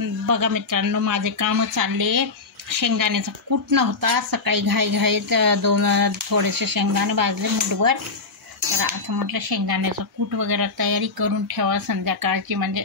बघा मित्रांनो, माझे काम चालले. शेंगदाण्याचा कूट नव्हता, सकाळी घाईत थोडेसे शेंगदाणे भाजले मुठभर. तर आता म्हटलं शेंगदाण्याचं कूट वगैरे तयारी करून ठेवा संध्याकाळची, म्हणजे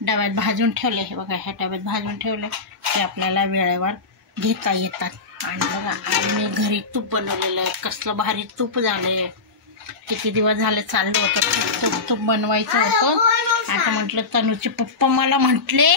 डब्यात भाजून ठेवले. हे बघा, ह्या डब्यात भाजून ठेवले ते आपल्याला वेळेवर घेता येतात. आणि बघा, आज मी घरी तूप बनवलेलं आहे. कसलं भारी तूप झालं. किती दिवस झाले चाललं होतं तूप बनवायचं होतं. आता म्हटलं तनूचे पप्पा मला म्हटले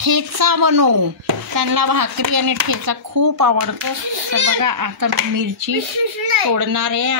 ठेचा बनव, त्यांना भाकरी आणि ठेचा खूप आवडतो. तर बघा, आता मिरची तोडणार आहे.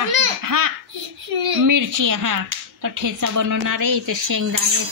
हां, मिरची. हां, तर ठेचा बनवणार आहे. इथे शेंगदाणे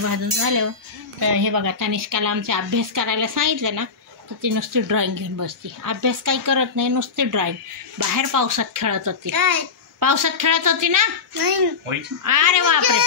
भाजून झाल्यावर तर हे बघा, तनिष्काला आमचे अभ्यास करायला सांगितलं ना, तर ती नुसती ड्रॉइंग घेऊन बसती. अभ्यास काही करत नाही, नुसती ड्रॉइंग. बाहेर पावसात खेळत होती ना. अरे बापरे,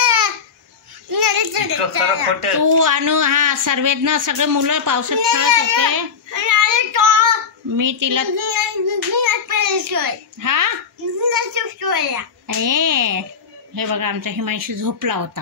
तू अनु हा सर्वेदना सगळे मुलं पावसात खेळत होते. मी तिला हा हे बघा, आमचा हिमांशी झोपला होता.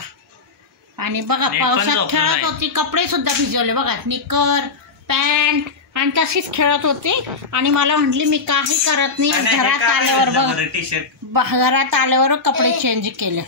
आणि बघा, पावसात खेळत होती. कपडे सुद्धा भिजवले बघा, निकर पॅन्ट, आणि तशीच खेळत होती. आणि मला म्हटली मी काही करत नाही. घरात आल्यावर कपडे चेंज केले.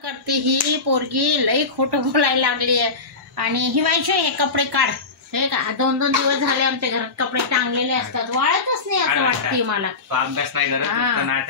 करते ही पोरगी लई खोटं बोलायला लागली आहे. आणि हिमांशू, हे कपडे काढ. हे का 2-2 दिवस झाले आमच्या घरात कपडे टांगलेले असतात, वाळतच नाही असं वाटते मला.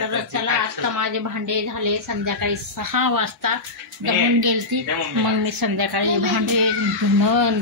तर चला, आता माझे भांडे झाले. संध्याकाळी 6 वाजता दमून गेलती. मग मी संध्याकाळी भांडे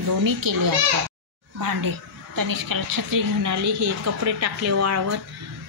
दोन्ही केले. आता भांडे तनिष्काला छत्री घेऊन आली. हे कपडे टाकले वाळवत.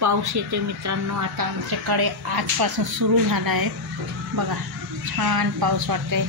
पाऊस येते मित्रांनो, आता आमच्याकडे आजपासून सुरू झाला आहे. बघा, छान पाऊस वाटते.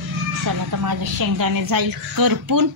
चला, तर माझे शेंगदाणे जाईल करपून.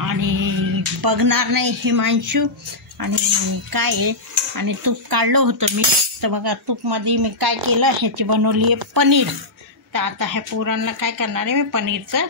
आणि बघणार नाही हिमांशू. आणि काय आहे, आणि तूप काढलं होतं मी. तर बघा, तूपमध्ये मी काय केलं, ह्याची बनवली आहे पनीर. तर आता ह्या पोरांना काय करणार आहे मी, पनीरचं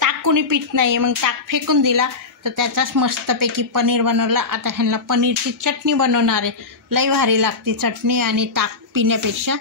ताक कुणी पित नाही, मग ताक फेकून दिला. तर त्याचाच मस्तपैकी पनीर बनवला. आता ह्यांना पनीरची चटणी बनवणार आहे. लई भारी लागते चटणी, आणि ताक पिण्यापेक्षा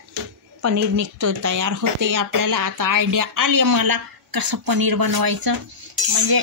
पनीर निघतो, तयार होते आपल्याला. आता आयडिया आली मला कसं पनीर बनवायचं. म्हणजे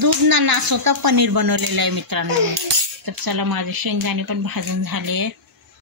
दूध ना नास होता पनीर बनवलेलं आहे मित्रांनो. तर चला, माझे शेंगदाणे पण भाजून झाले.